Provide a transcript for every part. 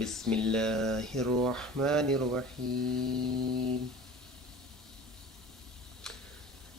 بسم الله الرحمن الرحيم.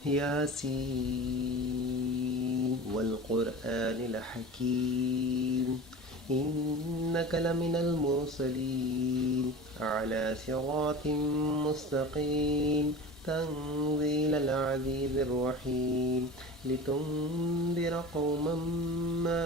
ياسين والقرآن الحكيم إنك لمن المرسلين على صراط مستقيم تنزيل العزيز الرحيم لتنذر قوما ما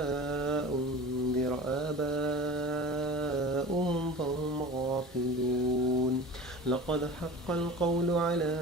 أنذر آباؤهم فهم غافلون لقد حق القول على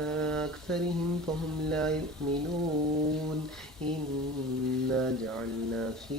أكثرهم فهم لا يؤمنون إنا جعلنا في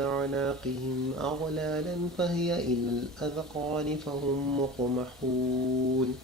أعناقهم أغلالا فهي إلى الأذقان فهم مقمحون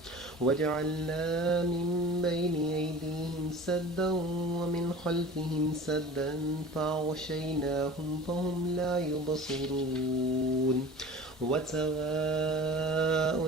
وجعلنا من بين أيديهم سدا ومن خلفهم سدا فأغشيناهم فهم لا يبصرون وسواء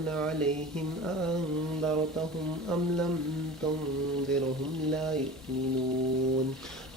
عليهم أأنذرتهم أم لم تنذرهم لا يؤمنون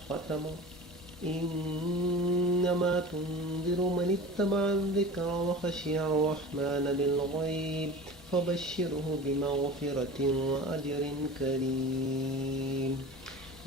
ختم إنما تنذر من اتبع الذكر وخشي الرحمن بالغيب فبشره بمغفرة وأجر كريم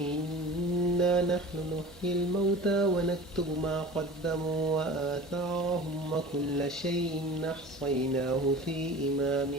إنا نحن نحيي الموتى ونكتب ما قدموا وآثارهم وكل شيء أحصيناه في إمام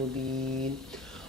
مبين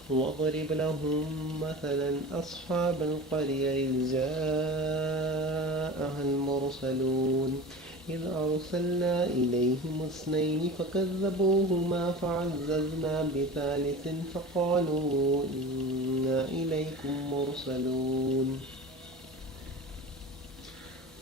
واضرب لهم مثلا أصحاب القرية إذ جاءها المرسلون إذ أرسلنا إليهم اثنين فكذبوهما فعززنا بثالث فقالوا إنا إليكم مرسلون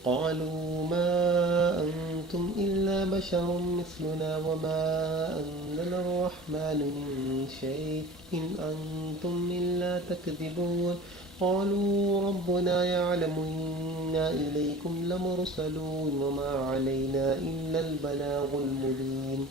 قالوا ما أنتم إلا بشر مثلنا وما أنزل الرحمن من شيء إن أنتم إلا تكذبون قالوا ربنا يعلم إنا إليكم لمرسلون وما علينا إلا البلاغ المبين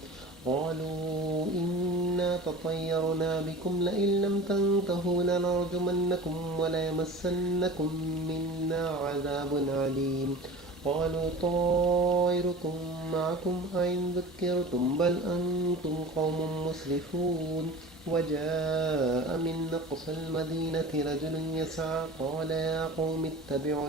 قالوا إنا تطيرنا بكم لئن لم تنتهوا لنرجمنكم وليمسنكم منا عذاب عليم قالوا طائركم معكم أئن ذكرتم بل أنتم قوم مسرفون وجاء من أقصى المدينة رجل يسعى قال يا قوم اتبعوا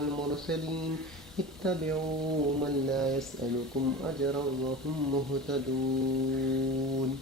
المرسلين اتبعوا من لا يسألكم أجرا وهم مهتدون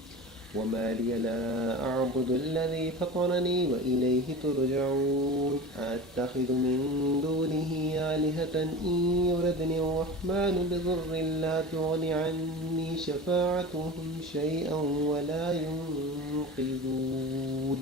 وما لي لا أعبد الذي فطرني وإليه ترجعون أتخذ من دونه آلهة إن يردني الرحمن بضر لا تغن عني شفاعتهم شيئا ولا ينقذون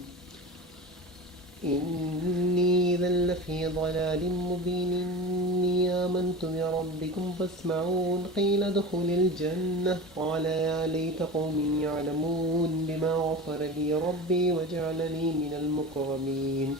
إني إذا لفي ضلال مبين إني آمنت بربكم فاسمعون قيل ادخل الجنة قال يا ليت قومي يعلمون بما غفر لي ربي وجعلني من المكرمين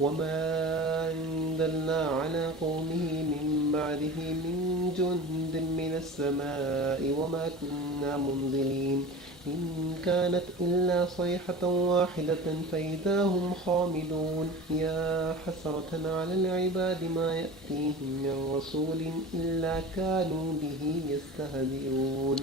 وما أنزلنا على قومه من بعده من جند من السماء وما كنا منزلين إن كانت إلا صيحة واحدة فإذا هم خامدون يا حسرة على العباد ما يأتيهم من رسول إلا كانوا به يستهزئون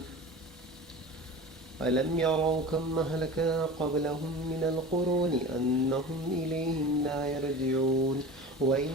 ألم يروا كم أهلكنا قبلهم من القرون أنهم إليهم لا يرجعون وإن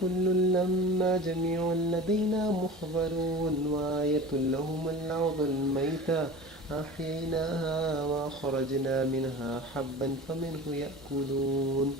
كل لما جميع لدينا محضرون وآية لهم الأرض الميتة أحييناها وأخرجنا منها حبا فمنه يأكلون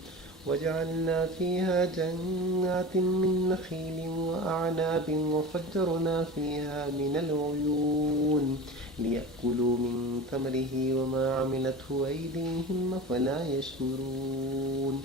وجعلنا فيها جنات من نخيل وأعناب وفجرنا فيها من العيون ليأكلوا من ثمره وما عملته أيديهم أفلا يشكرون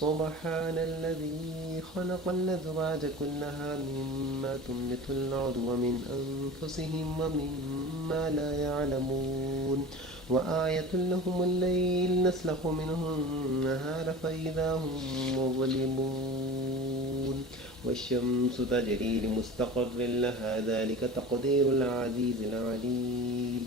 سبحان الذي خلق الأزواج كلها مما تنبت الأرض ومن أنفسهم ومما لا يعلمون وآية لهم الليل نسلخ منه النهار فإذا هم مظلمون والشمس تجري لمستقر لها ذلك تقدير العزيز العليم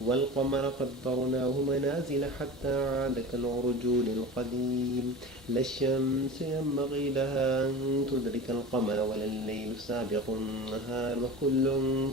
والقمر قدرناه منازل حتى عاد كالعرجون القديم لا الشمس ينبغي لها أن تدرك القمر ولا الليل سابق النهار وكل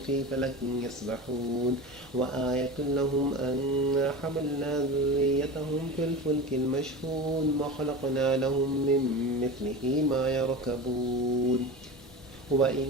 في فلك يسبحون وآية لهم أنا حملنا ذريتهم في الفلك المشحون وخلقنا لهم من مثله ما يركبون وإن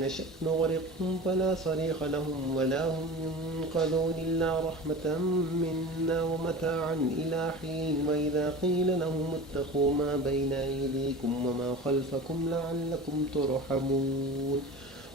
نشأ نغرقهم فلا صريخ لهم ولا هم ينقذون إلا رحمة منا ومتاعا إلى حين وإذا قيل لهم اتقوا ما بين أيديكم وما خلفكم لعلكم ترحمون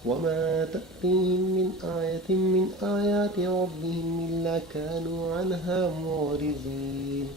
وما تأتيهم من آية من آيات ربهم إلا كانوا عنها معرضين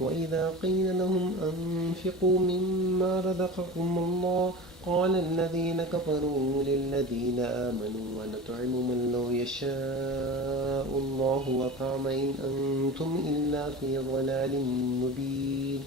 وإذا قيل لهم أنفقوا مما رزقكم الله قال الذين كفروا للذين آمنوا ونطعم من لو يشاء الله وطعم إن أنتم إلا في ضلال مبين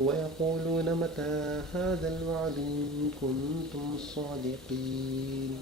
ويقولون متى هذا الوعد إن كنتم صادقين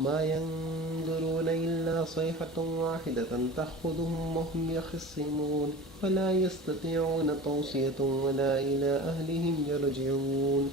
ما ينظرون إلا صيحة واحدة تأخذهم وهم يخصمون فلا يستطيعون توصية ولا إلى أهلهم يرجعون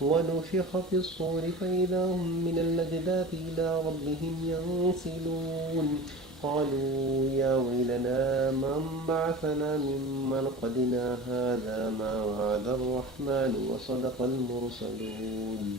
ونفخ في الصور فإذا هم من الأجداث إلى ربهم ينسلون قالوا يا ويلنا من بعثنا من مرقدنا هذا ما وعد الرحمن وصدق المرسلون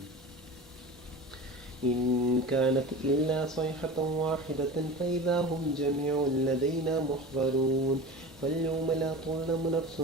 إن كانت إلا صيحة واحدة فإذا هم جميع لدينا محضرون فاليوم لا تظلم نفس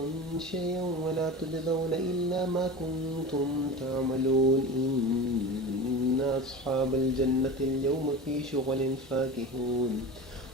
شيئا ولا تجزون إلا ما كنتم تعملون إن أصحاب الجنة اليوم في شغل فاكهون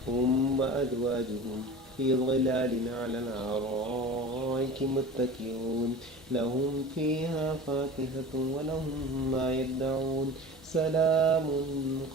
هم وأزواجهم في ظلال على الأرائك متكئون لهم فيها فاكهة ولهم ما يدعون سلام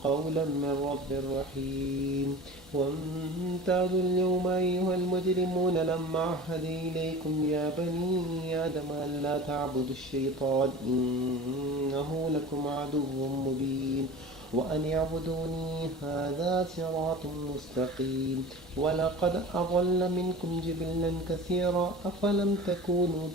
قولا من رب رحيم وامتازوا اليوم أيها المجرمون لم أعهد إليكم يا بني آدم ألا تعبدوا الشيطان إنه لكم عدو مبين وأن اعبدوني هذا صراط مستقيم ولقد أضل منكم جبلا كثيرا أفلم تكونوا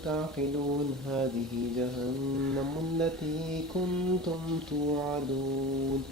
تعقلون هذه جهنم التي كنتم توعدون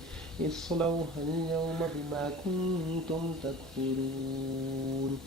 اصلوها اليوم بما كنتم تكفرون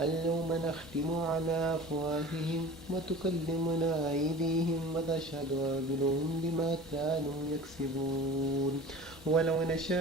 اليوم نختم على أفواههم وتكلمنا أيديهم وتشهد أرجلهم بما كانوا يكسبون ولو نشاء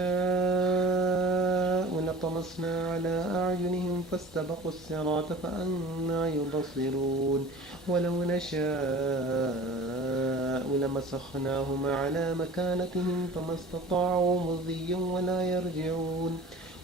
لطمسنا على أعينهم فاستبقوا الصراط فأنى يبصرون ولو نشاء لمسخناهم على مكانتهم فما استطاعوا مضيا ولا يرجعون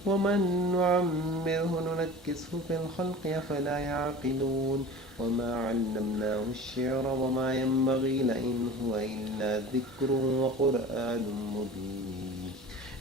ومن نعمره ننكسه في الخلق أفلا يعقلون وما علمناه الشعر وما ينبغي له إن هو إلا ذكر وقرآن مبين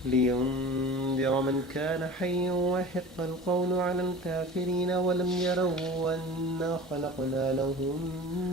لينذر من كان حيا ويحق القول على الكافرين ولم يروا أنا خلقنا لهم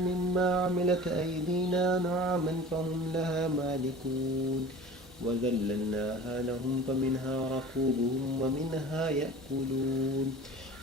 مما عملت أيدينا نعما فهم لها مالكون وذللناها لهم فمنها ركوبهم ومنها يأكلون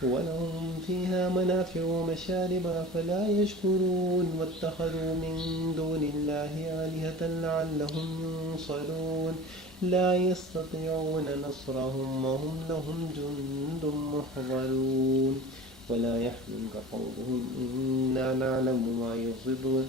ولهم فيها منافع ومشارب أفلا يشكرون واتخذوا من دون الله آلهة لعلهم ينصرون لا يستطيعون نصرهم وهم لهم جند محضرون ولا يحزنك قولهم إنا نعلم ما يصدون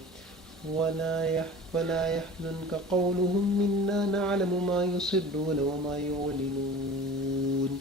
ولا يحزنك قولهم إنا نعلم ما يصدون وما يعلنون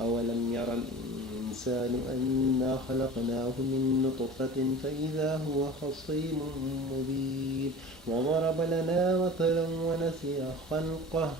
أولم يرى الإنسان أنا خلقناه من نطفة فإذا هو خصيم مبين وضرب لنا مثلا ونسي خلقه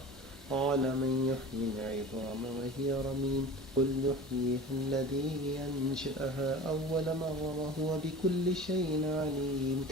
قال من يحيي العظام وهي رميم قل يحييها الذي أنشأها أول مرة وهو بكل شيء عليم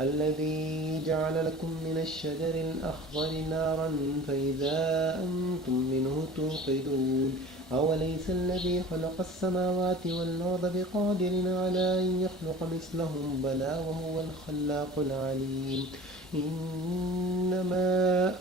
الذي جعل لكم من الشجر الأخضر نارا فإذا أنتم منه توقدون أوليس الذي خلق السماوات والأرض بقادر على أن يخلق مثلهم بلى وهو الخلاق العليم إنما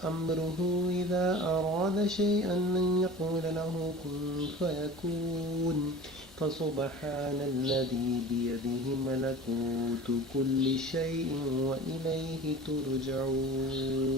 أمره إذا أراد شيئا أن يقول له كن فيكون فسبحان الذي بيده ملكوت كل شيء وإليه ترجعون.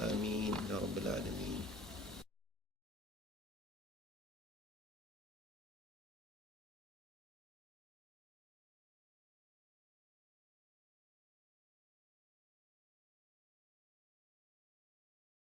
آمين يا رب العالمين.